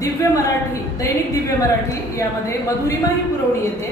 दिव्य मराठी, दैनिक दिव्य मराठी यामध्ये मधुरिमा ही पुरवणी येते.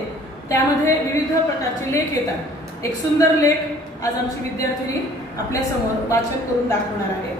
त्यामध्ये विविध प्रकारचे लेख येतात. एक सुंदर लेख आज आमची विद्यार्थिनी आपल्या समोर वाचन करून दाखवणार आहे.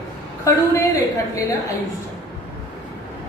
खडूने रेखाटलेलं आयुष्य.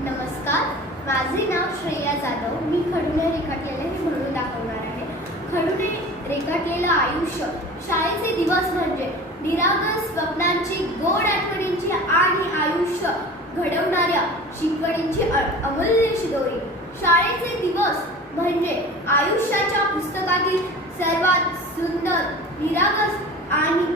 नमस्कार, माझे नाव श्रेया जाधव. मी खडूने रेखाटलेले हे म्हणून दाखवणार आहे. खडूने रेखाटलेलं आयुष्य. शाळेचे दिवस म्हणजे निरागस स्वप्नांची, गोड आठवणींची आणि आयुष्य घडवणाऱ्या शिकवणींची अमूल्य शिदोरी. शाळेचे दिवस म्हणजे आयुष्याच्या पुस्तकातील सर्वात सुंदर, निरागस आणि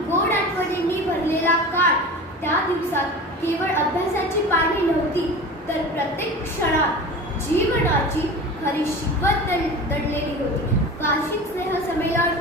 गोड आठवणींनी भरलेला काळ. त्या दिवसात केवळ अभ्यासाची पाने नव्हती, तर प्रत्येक क्षणात जीवनाची खरी शिकवण दडलेली होती. वार्षिक स्नेहसंमेलन,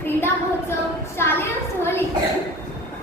क्रीडा महोत्सव, शालेय सहली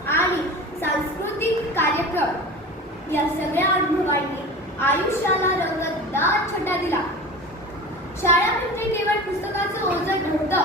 आणि सांस्कृतिक कार्यक्रम या सगळ्या अनुभवांनी आयुष्याला रंगतदार छटा दिला. शाळा म्हणजे केवळ पुस्तकाचं ओझं नव्हतं,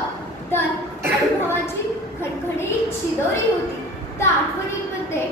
तर अनुभवाची खणखणीत शिदोरी होती. त्या आठवणींमध्ये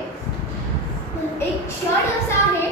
एक क्षण असा आहे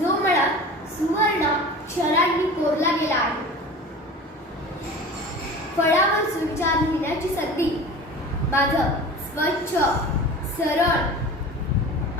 जो मला सुवर्ण क्षरांनी कोरला गेला आहे. फळ्यावर सुविचार लिहिण्याची संधी. माझं स्वच्छ, सरळ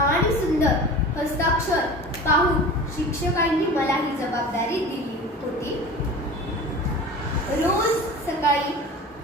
आणि सुंदर हस्ताक्षर पाहून शिक्षकांनी मला ही जबाबदारी दिली होती. रोज सकाळी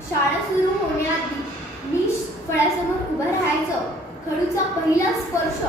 शाळा सुरू होण्याआधी मी फळ्यासमोर उभं राहायचं. खडूचा पहिला स्पर्श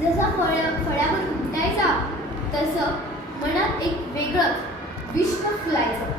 जसा फळ्यावर उमटायचा, तसं मनात एक वेगळंच विश्व फुलायचं.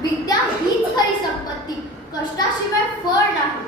विद्या हीच खरी संपत्ती, कष्टाशिवाय फळ नाही.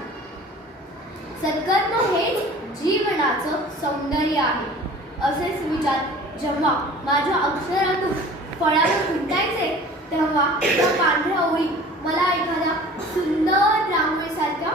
सत्कर्म हेच जीवनाचं सौंदर्य आहे. असेच विचार जेव्हा माझ्या अक्षरातून फळ्यावर उमटायचे, तेव्हा त्या पांढऱ्या ओळी मला एखाद्या सुंदर रांगोळीसारख्या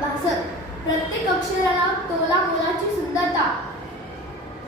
भासत. प्रत्येक अक्षराला तोला मोलाची सुंदरता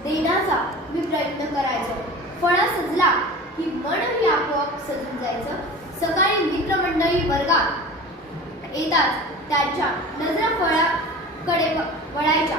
देण्याचा मी प्रयत्न करायचो. फळा सजला की मनही आपोआप सजून जायचं. सकाळी मित्रमंडळी वर्गात येताच त्यांच्या नजरा फळाकडे वळायच्या.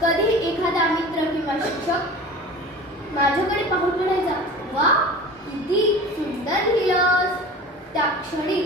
कधी एखादा मित्र किंवा शिक्षक माझ्याकडे पाहून म्हणायचा, वा, किती सुंदर लिहिलंस. त्या क्षणी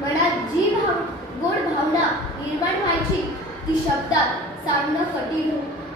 मनात जी गोड भावना निर्माण व्हायची, ती शब्दात सांगणं कठीण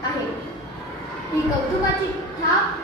आहे. ही कौतुकाची थाप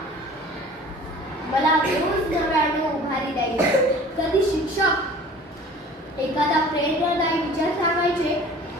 मला रोज नव्याने उभारी द्यायची. कधी शिक्षक एखादा प्रेरणादायी विचार सांगायचे,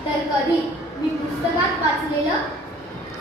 तर कधी मी पुस्तकात वाचलेलं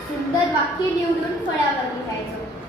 सुंदर वाक्य निवडून फळ्यावर लिहायचो.